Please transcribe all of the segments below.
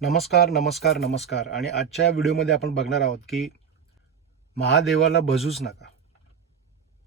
नमस्कार, नमस्कार, नमस्कार. आणि आजच्या व्हिडिओमध्ये आपण बघणार आहोत की महादेवाला भजूच नका.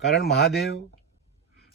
कारण महादेव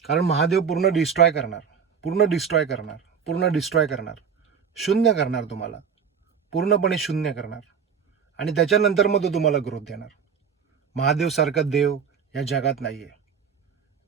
कारण महादेव पूर्ण डिस्ट्रॉय करणार, पूर्ण डिस्ट्रॉय करणार, पूर्ण डिस्ट्रॉय करणार. शून्य करणार तुम्हाला, पूर्णपणे शून्य करणार. आणि त्याच्यानंतर मग तो तुम्हाला ग्रोथ देणार. महादेवसारखा देव या जगात नाही आहे.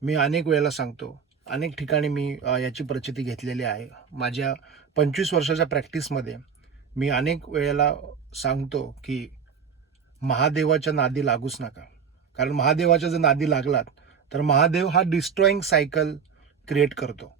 मी अनेक वेळेला सांगतो, अनेक ठिकाणी मी याची प्रचिती घेतलेली आहे. माझ्या 25 वर्षाच्या प्रॅक्टिसमध्ये मी अनेक वेळेला सांगतो की महादेवाच्या नादी लागूच नका. कारण महादेवाच्या जर नादी लागलात तर महादेव हा डिस्ट्रॉईंग सायकल क्रिएट करतो.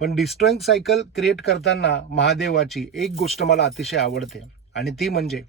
पण डिस्ट्रॉईंग सायकल क्रिएट करताना महादेवाची एक गोष्ट मला अतिशय आवडते, आणि ती म्हणजे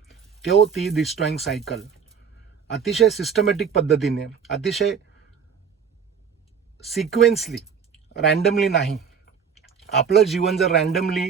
ती डिस्ट्रॉईंग सायकल अतिशय सिस्टमॅटिक पद्धतीने, अतिशय सिक्वेन्सली, रँडमली नाही. आपलं जीवन जर रँडमली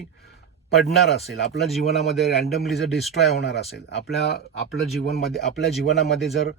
पडणार असेल, आपल्या जीवनामध्ये रँडमली जर डिस्ट्रॉय होणार असेल, आपल्या जीवनामध्ये जर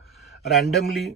रँडमली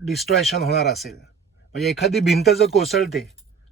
डिस्ट्रॉयशन होणार असेल, म्हणजे एखादी भिंत जर कोसळते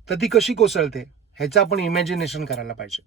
तर ती कशी कोसळते ह्याचं आपण इमॅजिनेशन करायला पाहिजे.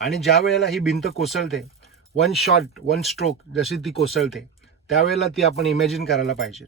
आणि ज्या वेळेला ही भिंत कोसळते, वन शॉट वन स्ट्रोक जशी ती कोसळते, त्यावेळेला ती आपण इमॅजिन करायला पाहिजे.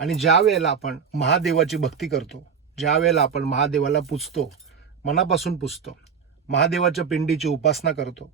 आणि ज्या वेळेला आपण महादेवाची भक्ती करतो, ज्या वेळेला आपण महादेवाला पुजतो, मनापासून पुजतो, महादेवाच्या पिंडीची उपासना करतो,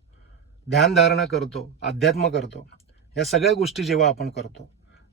ध्यानधारणा करतो, अध्यात्म करतो, या सगळ्या गोष्टी जेव्हा आपण करतो,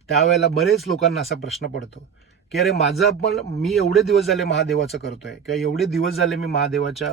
त्यावेळेला बरेच लोकांना असा प्रश्न पडतो की अरे मी एवढे दिवस झाले महादेवाचं करतोय, किंवा एवढे दिवस झाले मी महादेवाच्या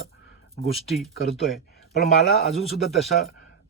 गोष्टी करतोय, पण मला अजून सुद्धा तशा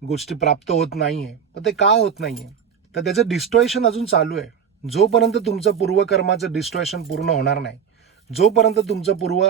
गोष्टी प्राप्त होत नाहीये. पण ते का होत नाहीये? तर त्याचं डिस्ट्रॉयशन अजून चालू आहे. जोपर्यंत तुमचं पूर्वकर्माचं डिस्ट्रॉयशन पूर्ण होणार नाही, जोपर्यंत तुमचं पूर्व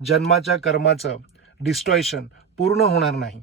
जन्माच्या कर्माचं डिस्ट्रॉयशन पूर्ण होणार नाही,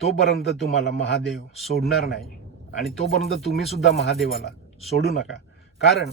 तोपर्यंत तुम्हाला महादेव सोडणार नाही. आणि तोपर्यंत तुम्ही सुद्धा महादेवाला सोडू नका. कारण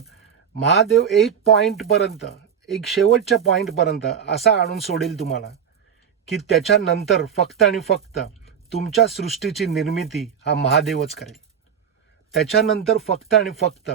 महादेव एक पॉईंटपर्यंत, एक शेवटच्या पॉईंटपर्यंत असा आणून सोडेल तुम्हाला की त्याच्यानंतर फक्त आणि फक्त तुमच्या सृष्टीची निर्मिती हा महादेवच करेल. त्याच्यानंतर फक्त आणि फक्त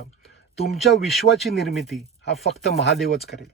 तुमच्या विश्वाची निर्मिती हा फक्त महादेवच करेल.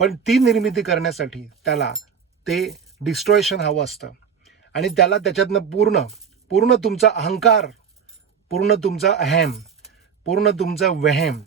पण ती निर्मिती करण्यासाठी त्याला ते डिस्ट्रॉयशन हवं असतं. आणि त्याला त्याच्यातनं पूर्ण तुमचा अहंकार, पूर्ण तुमचा अहम, पूर्ण तुमचा वहम,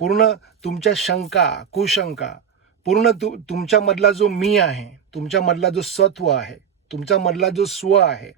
पूर्ण तुमच्या शंका, कुशंका, पूर्ण तुमच्यामधला जो मी आहे, तुमच्यामधला जो सत्व आहे, तुमच्यामधला जो स्व आहे,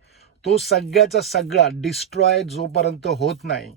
तो सगळ्याचा सगळा डिस्ट्रॉय जोपर्यंत होत नाही,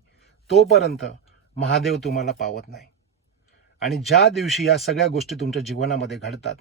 तोपर्यंत महादेव तुम्हाला पावत नाही. आणि ज्या दिवशी या सगळ्या गोष्टी तुमच्या जीवनामध्ये घडतात,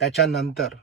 त्याच्यानंतर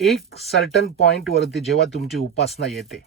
एक सर्टन पॉईंटवरती जेव्हा तुमची उपासना येते,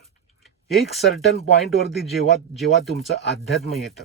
एक सर्टन पॉईंटवरती जेव्हा तुमचं अध्यात्म येतं,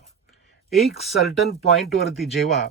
एक सर्टन पॉईंटवरती जेव्हा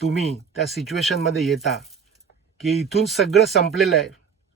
तुम्ही त्या सिच्युएशनमध्ये येता की इथून सगळं संपलेलं आहे,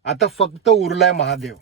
आता फक्त उरलाय महादेव,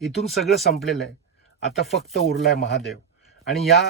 इथून सगळं संपलेलं आहे, आता फक्त उरलाय महादेव. आणि या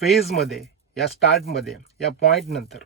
फेजमध्ये, या स्टार्टमध्ये, या पॉईंटनंतर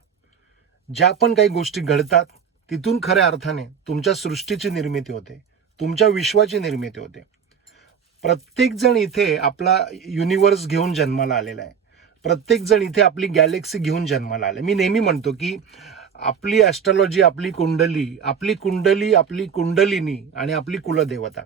ज्या पण काही गोष्टी घडतात, तिथून खऱ्या अर्थाने तुमच्या सृष्टीची निर्मिती होते, तुमच्या विश्वाची निर्मिती होते. प्रत्येकजण इथे आपला युनिवर्स घेऊन जन्माला आलेला आहे. प्रत्येकजण इथे आपली गॅलेक्सी घेऊन जन्माला आले. मी नेहमी म्हणतो की आपली ॲस्ट्रॉलॉजी, आपली कुंडलिनी आणि आपली कुलदेवता,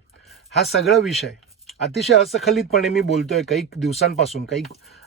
हा सगळा विषय अतिशय असखलितपणे मी बोलतोय काही दिवसांपासून, काही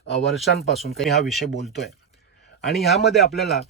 वर्षांपासून काही हा विषय बोलतोय. आणि ह्यामध्ये आपल्याला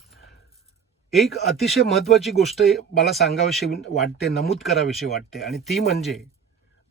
एक अतिशय महत्त्वाची गोष्ट मला सांगावीशी वाटते, नमूद करावीशी वाटते, आणि ती म्हणजे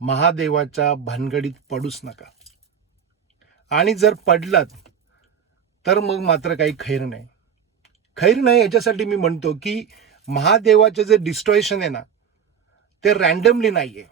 महादेवाच्या भानगडीत पडूच नका. आणि जर पडलात तर मग मात्र काही खैर नाही. खैर नाही याच्यासाठी मी म्हणतो की महादेवाचं जे डिस्ट्रॉयशन आहे ना, ते रँडमली नाही आहे,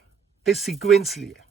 ते सिक्वेन्सली आहे.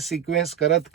सिक्वेन्स करत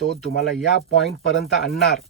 तो तुम्हाला या पॉईंटपर्यंत आणणार,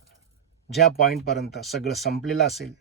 ज्या पॉईंटपर्यंत सगळं संपलेलं असेल,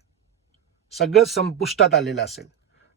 सगळं संपुष्टात आलेलं असेल,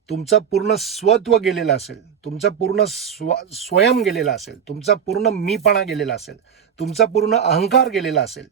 तुमचा पूर्ण स्वत्व गेलेला असेल, तुमचा पूर्ण स्वयं गेलेला असेल, तुमचा पूर्ण मीपणा गेलेला असेल, तुमचा पूर्ण अहंकार गेलेला असेल,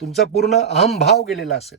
तुमचा पूर्ण अहमभाव गेलेला असेल,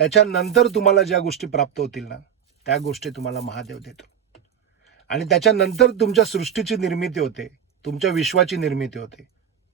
त्याच्यानंतर तुम्हाला ज्या गोष्टी प्राप्त होतील ना, त्या गोष्टी तुम्हाला महादेव देतो. आणि त्याच्यानंतर तुमच्या सृष्टीची निर्मिती होते, तुमच्या विश्वाची निर्मिती होते,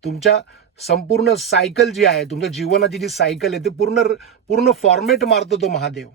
तुमच्या संपूर्ण सायकल जी आहे, तुमच्या जीवनाची जी सायकल आहे, ती पूर्ण फॉर्मेट मारतो तो महादेव.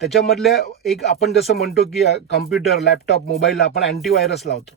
त्याच्यामधल्या एक आपण जसं म्हणतो की कम्प्युटर, लॅपटॉप, मोबाईलला आपण अँटीव्हायरस लावतो,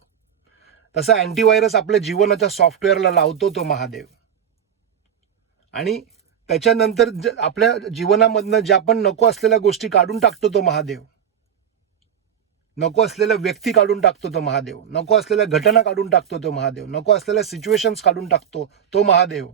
तसा अँटीव्हायरस आपल्या जीवनाच्या सॉफ्टवेअरला लावतो तो महादेव. आणि त्याच्यानंतर आपल्या जीवनामधनं ज्या पण नको असलेल्या गोष्टी काढून टाकतो तो महादेव. नको असलेल्या व्यक्ती काढून टाकतो तो महादेव, नको असलेल्या घटना काढून टाकतो तो महादेव, नको असलेल्या सिच्युएशन्स काढून टाकतो तो महादेव.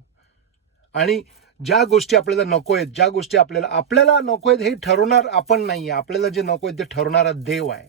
आणि ज्या गोष्टी आपल्याला नको आहेत, ज्या गोष्टी आपल्याला नको आहेत हे ठरवणार आपण नाहीये. आपल्याला जे नको आहे ते ठरवणारा देव आहे,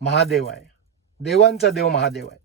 महादेव आहे. देवांचा देव महादेव आहे.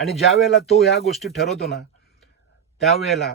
आणि ज्या वेळेला तो ह्या गोष्टी ठरवतो ना, त्यावेळेला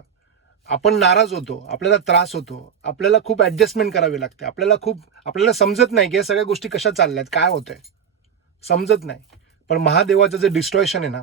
आपण नाराज होतो, आपल्याला त्रास होतो, आपल्याला खूप ऍडजस्टमेंट करावी लागते, आपल्याला समजत नाही की या सगळ्या गोष्टी कशा चालल्यात, काय होतंय समजत नाही. पण महादेवाचं जे डिस्ट्रॉयशन आहे ना,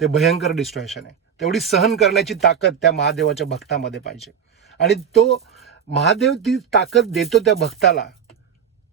ते भयंकर डिस्ट्रॉयशन आहे. तेवढी सहन करण्याची ताकद त्या महादेवाच्या भक्तामध्ये पाहिजे. आणि तो महादेव ती ताकद देतो त्या भक्ताला,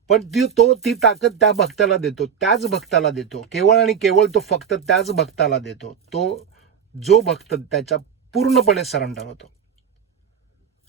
पण ती ताकद त्या भक्ताला देतो, त्याच भक्ताला देतो, केवळ आणि केवळ तो फक्त त्याच भक्ताला देतो, तो जो भक्त त्याच्या पूर्णपणे सरेंडर होतो.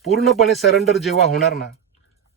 पूर्णपणे सरेंडर जेव्हा होणार ना,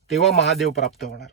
तेव्हा महादेव प्राप्त होणार.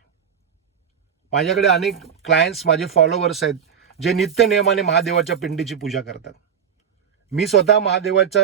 माझ्याकडे अनेक क्लायंट्स, माझे फॉलोअर्स आहेत जे नित्य नियमाने महादेवाच्या पिंडीची पूजा करतात. मी स्वतः महादेवाच्या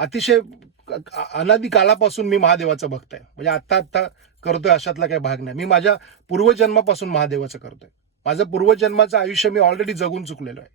अतिशय अनादी काळापासून मी महादेवाचा भक्त आहे. म्हणजे आत्ता करतोय अशातला काही भाग नाही. मी माझ्या पूर्वजन्मापासून महादेवाचं करतोय. माझं पूर्वजन्माचं आयुष्य मी ऑलरेडी जगून चुकलेलो आहे.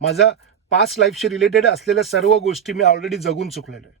माझा पास्ट लाईफशी रिलेटेड असलेल्या सर्व गोष्टी मी ऑलरेडी जगून चुकलेलो आहे.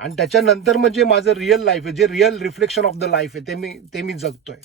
आणि त्याच्यानंतर म्हणजे माझं रिअल लाईफ आहे, जे real reflection of the life आहे ते मी जगतोय.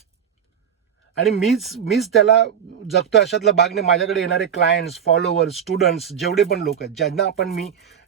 आणि मीच त्याला जगतोय अशातला भाग नाही. माझ्याकडे येणारे क्लायंट्स, फॉलोअर्स, स्टुडंट्स, जेवढे पण लोक आहेत,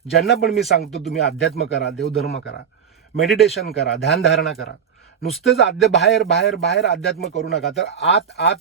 ज्यांना पण मी सांगतो तुम्ही अध्यात्म करा, देवधर्म करा, मेडिटेशन करा, ध्यानधारणा करा. नुसतेच बाहेर अध्यात्म करू नका, तर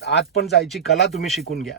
आत पण जायची कला तुम्ही शिकून घ्या.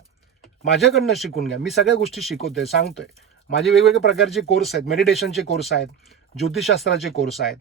माझ्याकडनं शिकून घ्या. मी सगळ्या गोष्टी शिकवतोय, सांगतोय. माझे वेगवेगळे प्रकारचे कोर्स आहेत, मेडिटेशनचे कोर्स आहेत, ज्योतिषशास्त्राचे कोर्स आहेत,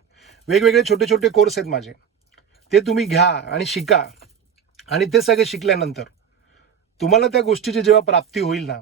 वेगवेगळे छोटे छोटे कोर्स आहेत माझे. ते तुम्ही घ्या आणि शिका. आणि ते सगळे शिकल्यानंतर तुम्हाला त्या गोष्टीची जेव्हा प्राप्ती होईल ना,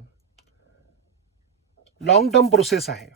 लॉंग टर्म प्रोसेस आहे.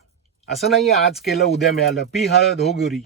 असं नाहीये आज केलं उद्या मिळालं, पी हळद हो गोरी,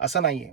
असं नाहीये.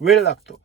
वेळ लागतो,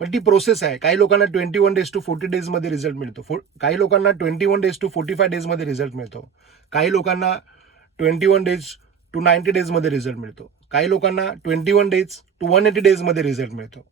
पण ती प्रोसेस आहे. काही लोकांना 21 days to 40 days मध्ये रिझल्ट मिळतो, काही लोकांना 21 days to 45 days मध्ये रिझल्ट मिळतो, काही लोकांना 21 days to 90 days मध्ये रिझल्ट मिळतो, काही लोकांना 21 days to 180 days मध्ये रिझल्ट मिळतो.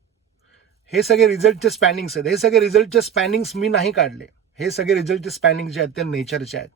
हे सगळे रिझल्टचे स्पॅनिंग्स आहेत. हे सगळे रिझल्टचे स्पॅनिंग्स मी नाही काढले. हे सगळे रिझल्टचे स्पॅनिंग जे आहेत ते नेचरचे आहेत.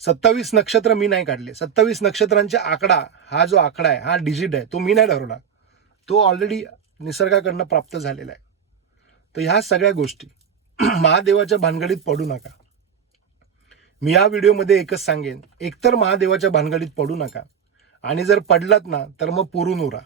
27 नक्षत्र मी नाही काढले. 27 नक्षत्रांचे आकडा, हा जो आकडा आहे, हा डिजिट आहे, तो मी नाही ठरवला, तो ऑलरेडी निसर्गाकडनं प्राप्त झालेला आहे. तर ह्या सगळ्या गोष्टी महादेवाच्या भानगडीत पडू नका. मी या व्हिडिओमध्ये एकच सांगेन, एकतर महादेवाच्या भानगडीत पडू नका, आणि जर पडलात ना तर मग पुरून उरा.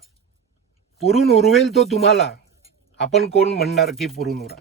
पुरून उरवेल तो तुम्हाला. आपण कोण म्हणणार की पुरून उरा?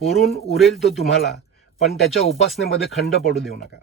पुरून उरेल तो तुम्हाला, पण त्याच्या उपासनेमध्ये खंड पडू देऊ नका.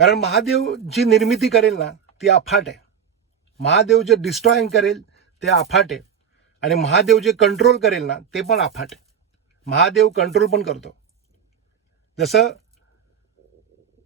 कारण महादेव जी निर्मिती करेल ना ती अफाट आहे. महादेव जे डिस्ट्रॉय करेल ते अफाट आहे. आणि महादेव जे कंट्रोल करेल ना ते पण अफाट आहे. महादेव कंट्रोल पण करतो. जसं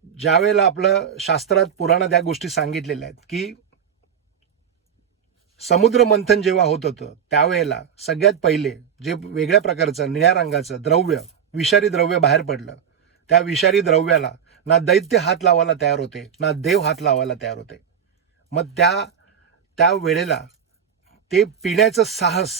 ज्या वेळेला आपलं शास्त्रात, पुराणात या गोष्टी सांगितलेल्या आहेत की समुद्र मंथन जेव्हा होत होतं त्यावेळेला सगळ्यात पहिले जे वेगळ्या प्रकारचं निळ्या रंगाचं द्रव्य, विषारी द्रव्य बाहेर पडलं, त्या विषारी द्रव्याला ना दैत्य हात लावायला तयार होते, ना देव हात लावायला तयार होते. मग त्या वेळेला ते पिण्याचं साहस,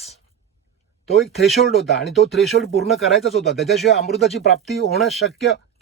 तो एक थ्रेशोल्ड होता आणि तो थ्रेशोल्ड पूर्ण करायचाच होता. त्याच्याशिवाय अमृताची प्राप्ती होणं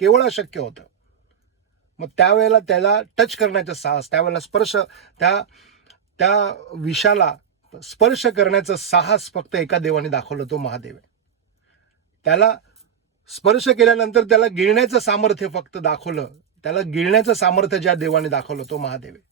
केवळ अशक्य होतं. मग त्यावेळेला त्याला टच करण्याचं साहस, त्यावेळेला स्पर्श, त्या विषाला स्पर्श करण्याचं साहस फक्त एका देवाने दाखवलं, तो महादेव आहे. त्याला स्पर्श केल्यानंतर त्याला गिळण्याचं सामर्थ्य फक्त दाखवलं, त्याला गिळण्याचं सामर्थ्य ज्या देवाने दाखवलं तो महादेव आहे.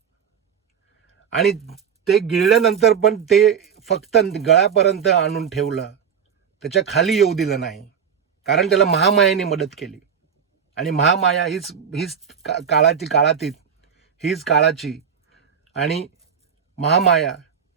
आणि ते गिळल्यानंतर पण ते फक्त गळ्यापर्यंत आणून ठेवलं, त्याच्या खाली येऊ दिलं नाही. कारण त्याला महामायाने मदत केली. आणि महामाया हीच काळाची आणि महामाया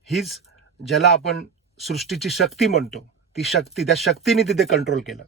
हीच ज्याला आपण सृष्टीची शक्ती म्हणतो, ती शक्ती, त्या शक्तीने तिथे कंट्रोल केलं.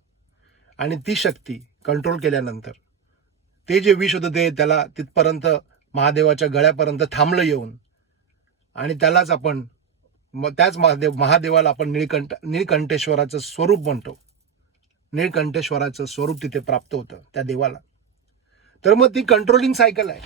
आणि ती शक्ती कंट्रोल केल्यानंतर ते जे विष होतं ते त्याला तिथपर्यंत महादेवाच्या गळ्यापर्यंत थांबलं येऊन. आणि त्यालाच आपण मग त्याच महादेवाला आपण नीळकंठेश्वराचं स्वरूप म्हणतो. नीळकंठेश्वराचं स्वरूप तिथे प्राप्त होतं त्या देवाला. तर मग ती कंट्रोलिंग सायकल आहे.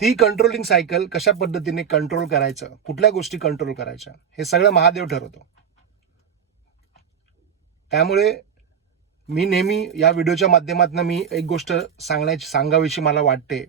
ती कंट्रोलिंग सायकल कशा पद्धतीने कंट्रोल करायचं, कुठल्या गोष्टी कंट्रोल करायच्या, हे सगळं महादेव ठरवतो. त्यामुळे मी नेहमी या व्हिडिओच्या माध्यमातून मी एक गोष्ट सांगावीशी मला वाटते.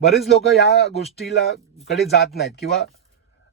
बरेच लोक या गोष्टीला कडे जात नाहीत किंवा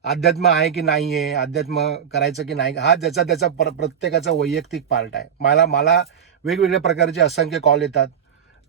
अध्यात्म आहे की नाही आहे, अध्यात्म करायचं की नाही, हा ज्याचा त्याचा प्रत्येकाचा वैयक्तिक पार्ट आहे. मला वेगवेगळ्या प्रकारचे असंख्य कॉल येतात.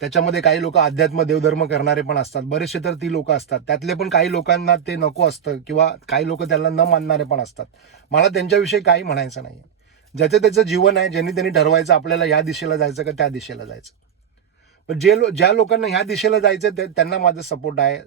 त्याच्यामध्ये काही लोक अध्यात्म देवधर्म करणारे पण असतात, बरेचसे तर ती लोक असतात. त्यातले पण काही लोकांना ते नको असतं किंवा काही लोक त्याला न मानणारे पण असतात. मला त्यांच्याविषयी काही म्हणायचं नाही. ज्याचं त्याचं जीवन आहे, ज्यांनी त्यांनी ठरवायचं आपल्याला या दिशेला जायचं का त्या दिशेला जायचं. पण ज्या लोकांना ह्या दिशेला जायचं त्यांना माझा सपोर्ट आहे.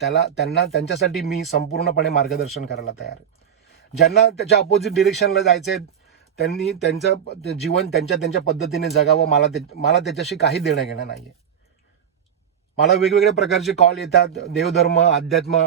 त्यांच्यासाठी मी संपूर्णपणे मार्गदर्शन करायला तयार आहे. ज्यांना त्याच्या अपोजिट डिरेक्शनला जायचंय त्यांनी त्यांचं जीवन त्यांच्या पद्धतीने जगावं. मला त्याच्याशी काही देणं घेणं नाहीये. मला वेगवेगळ्या प्रकारचे कॉल येतात, देवधर्म, अध्यात्म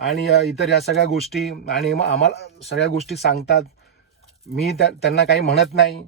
आणि इतर या सगळ्या गोष्टी, आणि आम्हाला सगळ्या गोष्टी सांगतात. मी त्यांना काही म्हणत नाही.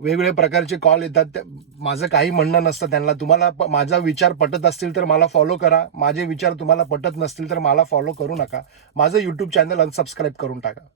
वेगवेगळ्या प्रकारचे कॉल येतात. माझं काही म्हणणं नसतं त्यांना. तुम्हाला माझा विचार पटत असतील तर मला फॉलो करा, माझे विचार तुम्हाला पटत नसतील तर मला फॉलो करू नका. माझं यूट्यूब चॅनल अनसबस्क्राईब करून टाका.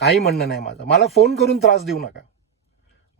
काही म्हणणं नाही माझं. मला फोन करून त्रास देऊ नका.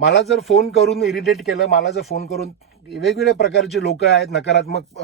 मला जर फोन करून इरिटेट केलं, मला जर फोन करून, वेगवेगळ्या प्रकारचे लोक आहेत, नकारात्मक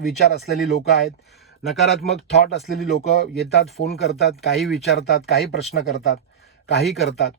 विचार असलेली लोक आहेत, नकारात्मक थॉट असलेली लोक येतात, फोन करतात, काही विचारतात, काही प्रश्न करतात, काही करतात.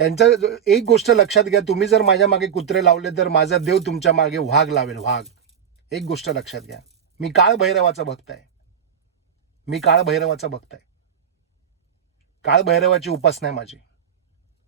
त्यांचं एक गोष्ट लक्षात घ्या, तुम्ही जर माझ्या मागे कुत्रे लावले तर माझा देव तुमच्या मागे वाघ लावेल, वाघ. एक गोष्ट लक्षात घ्या, मी काळ भैरवाचा भक्त आहे. मी काळ भैरवाचा भक्त आहे. काळ भैरवाची उपासना आहे माझी,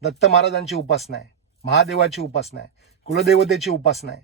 दत्त महाराजांची उपासना आहे, महादेवाची उपासना आहे, कुलदेवतेची उपासना आहे.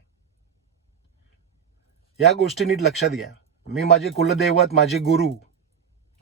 या गोष्टी नीट लक्षात घ्या. मी माझे कुलदैवत, माझे गुरु,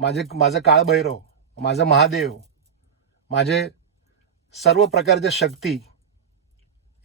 माझं काळ भैरव, माझं महादेव, माझे सर्व प्रकारच्या शक्ती,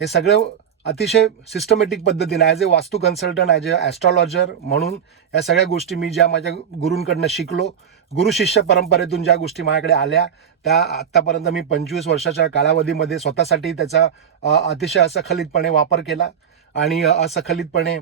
हे सगळं अतिशय सिस्टमॅटिक पद्धतीने ॲज ए वास्तू कन्सल्टंट, ॲज ए ॲस्ट्रॉलॉजर म्हणून या सगळ्या गोष्टी मी ज्या माझ्या गुरूंकडनं शिकलो, गुरु शिष्य परंपरेतून ज्या गोष्टी माझ्याकडे आल्या, त्या आत्तापर्यंत मी 25 वर्षाच्या कालावधीमध्ये स्वतःसाठी त्याचा अतिशय असखलितपणे वापर केला आणि असखलितपणे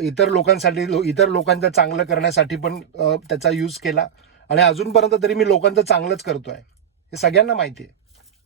इतर लोकांचं चांगलं करण्यासाठी पण त्याचा यूज केला. आणि अजूनपर्यंत तरी मी लोकांचं चांगलंच करतोय, हे सगळ्यांना माहिती आहे.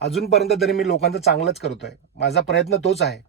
अजूनपर्यंत तरी मी लोकांचं चांगलंच करतोय. माझा प्रयत्न तोच आहे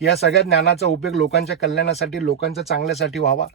की या सगळ्या ज्ञानाचा उपयोग लोकांच्या कल्याणासाठी, लोकांच्या चांगल्यासाठी व्हावा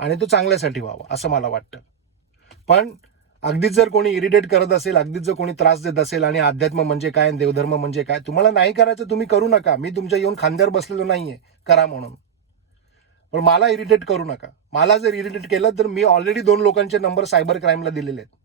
आणि तो चांगल्यासाठी व्हावा असं मला वाटतं. पण अगदीच जर कोणी इरिटेट करत असेल, अगदीच जर कोणी त्रास देत असेल आणि अध्यात्म म्हणजे काय, देवधर्म म्हणजे काय, तुम्हाला नाही करायचं तुम्ही करू नका. मी तुमच्या येऊन खांद्यावर बसलेलो नाहीये करा म्हणून. पण मला इरिटेट करू नका. मला जर इरिटेट केलं तर मी ऑलरेडी 2 लोकांचे नंबर सायबर क्राईमला दिलेले आहेत.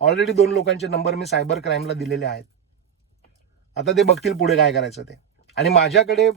ऑलरेडी 2 लोकांचे नंबर मी सायबर क्राईमला दिलेले आहेत. आता ते बघतील पुढे काय करायचं ते. आणि माझ्याकडे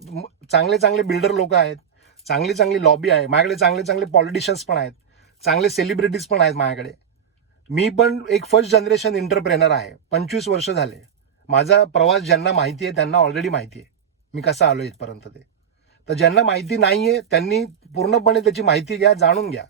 चांगले चांगले बिल्डर लोक आहेत, चांगली चांगली लॉबी आहे माझ्याकडे, चांगले चांगले पॉलिटिशियन्स पण आहेत, चांगले सेलिब्रिटीज पण आहेत माझ्याकडे. मी पण एक फर्स्ट जनरेशन एंटरप्रेनर आहे. 25 वर्ष झाले. माझा प्रवास ज्यांना माहिती आहे त्यांना ऑलरेडी माहिती आहे मी कसा आलो इथपर्यंत. ते तर ज्यांना माहिती नाहीये त्यांनी पूर्णपणे त्याची माहिती घ्या, जाणून घ्या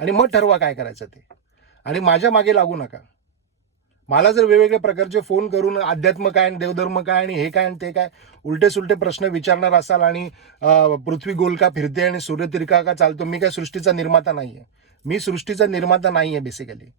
आणि मग ठरवा काय करायचं ते. आणि माझ्या मागे लागू नका. मला जर वेगवेगळ्या प्रकारचे फोन करून अध्यात्म काय, देवधर्म काय आणि हे काय आणि ते काय उलटे सुलटे प्रश्न विचारणार असाल आणि पृथ्वी गोल का फिरते आणि सूर्य तिरका का चालतो, मी काय सृष्टीचा निर्माता नाहीये. मी सृष्टीचा निर्माता नाहीये. बेसिकली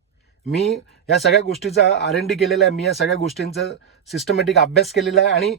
मी या सगळ्या गोष्टीचा R&D केलेला आहे. मी या सगळ्या गोष्टींचा सिस्टमॅटिक अभ्यास केलेला आहे. आणि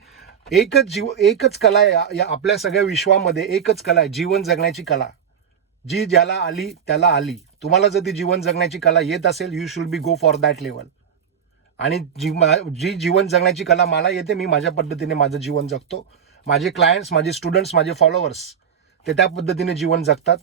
एकच कला आहे या आपल्या सगळ्या विश्वामध्ये, एकच कला आहे, जीवन जगण्याची कला. जी ज्याला आली त्याला आली. तुम्हाला जर ती जीवन जगण्याची कला येत असेल, you should be go for that level. आणि जी जीवन जगण्याची कला मला येते, मी माझ्या पद्धतीने माझं जीवन जगतो. माझे क्लायंट्स, माझे स्टुडंट्स, माझे फॉलोअर्स ते त्या पद्धतीने जीवन जगतात.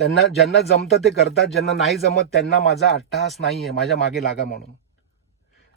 ज्यांना जमतं ते करतात, ज्यांना नाही जमत त्यांना माझा अट्टहास नाही आहे माझ्या मागे लागा म्हणून.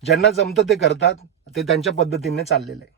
ज्यांना जमतं ते करतात, ते त्यांच्या पद्धतीने चाललेलं आहे.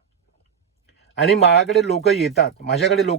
आणि माझ्याकडे लोक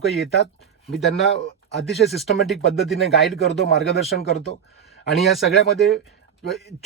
येतात, मी त्यांना अतिशय सिस्टमॅटिक पद्धतीने गाईड करतो, मार्गदर्शन करतो. आणि या सगळ्यामध्ये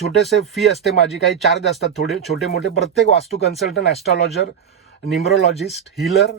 छोटेसे फी असते माझी, काही चार्ज असतात थोडे छोटे मोठे. प्रत्येक वास्तू कन्सल्टंट, ॲस्ट्रॉलॉजर, न्यूमरोलॉजिस्ट, हीलर,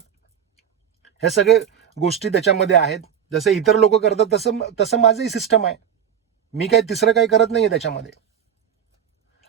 हे सगळे गोष्टी त्याच्यामध्ये आहेत. जसे इतर लोक करतात तसं माझंही सिस्टम आहे. मी काही तिसरं काही करत नाहीये त्याच्यामध्ये.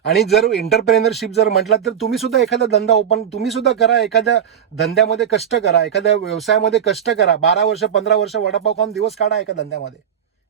आणि जर एंटरप्रेनरशिप जर म्हटलं तर तुम्ही सुद्धा एखादा धंदा तुम्ही सुद्धा करा, एखाद्या धंद्यामध्ये कष्ट करा, एखाद्या व्यवसायामध्ये कष्ट करा. 12 वर्ष 15 वर्ष वडापाव खाऊन दिवस काढा एका धंद्यामध्ये,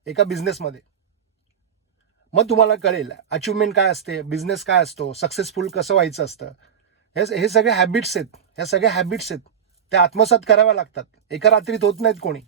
एका बिझनेसमध्ये. मग तुम्हाला कळेल अचिव्हमेंट काय असते, बिझनेस काय असतो, सक्सेसफुल कसं व्हायचं असतं. हे सगळे हॅबिट्स आहेत, ह्या सगळ्या हॅबिट्स आहेत, त्या आत्मसात कराव्या लागतात. एका रात्रीत होत नाहीत कोणी,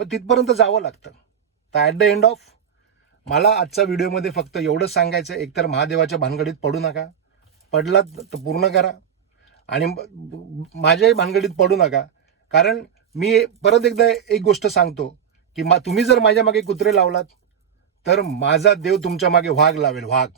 पण तिथपर्यंत जावं लागतं. तर ॲट द एंड ऑफ मला आजच्या व्हिडिओमध्ये फक्त एवढंच सांगायचं, एकतर महादेवाच्या भानगडीत पडू नका, पडलात तर पूर्ण करा, आणि माझ्याही भानगडीत पडू नका. कारण मी परत एकदा एक गोष्ट सांगतो की तुम्ही जर माझ्या मागे कुत्रे लावलात तर माझा देव तुमच्या मागे वाघ लावेल, वाघ.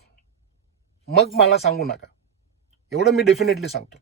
मग मला सांगू नका, एवढं मी डेफिनेटली सांगतो.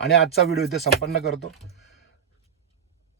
आणि आजचा व्हिडिओ इथे संपन्न करतो.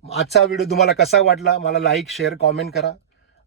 आजचा व्हिडिओ तुम्हाला कसा वाटला मला लाईक, शेअर, कॉमेंट करा.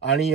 आणि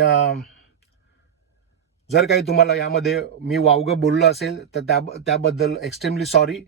जर काही तुम्हाला यामध्ये मी वावगं बोललो असेल तर त्याबद्दल एक्स्ट्रीमली सॉरी.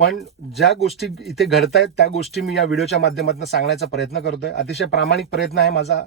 पण ज्या गोष्टी इथे घडतायत त्या गोष्टी मी या व्हिडिओच्या माध्यमातून सांगण्याचा प्रयत्न करतोय. अतिशय प्रामाणिक प्रयत्न आहे माझा.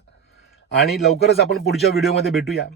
आणि लवकरच आपण पुढच्या व्हिडिओमध्ये भेटूया,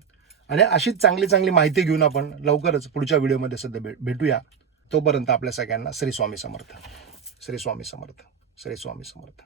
आणि अशीच चांगली चांगली माहिती घेऊन आपण लवकरच पुढच्या व्हिडिओमध्ये सुद्धा भेटूया. तोपर्यंत आपल्या सगळ्यांना श्री स्वामी समर्थ, श्री स्वामी समर्थ, श्री स्वामी समर्थ.